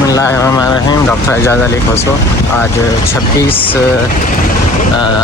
बिस्मिल्लाहिर्रहमानिर्रहीम। डॉक्टर एजाज़ अली खसरो। आज 26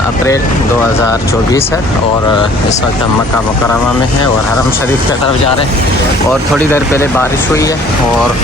अप्रैल 2024 है और इस वक्त हम मक्का मुकर्रमा में हैं और हरम शरीफ की तरफ जा रहे हैं। और थोड़ी देर पहले बारिश हुई है और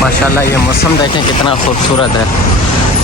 माशाल्लाह ये मौसम देखें कितना खूबसूरत है।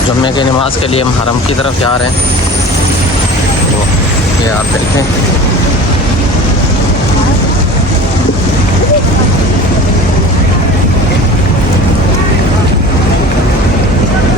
जुम्मे की नमाज़ के लिए हम हरम की तरफ जा रहे हैं। तो ये आप देखें,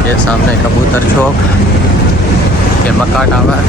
ये सामने कबूतर चौक, ये मक्का ढाबा है।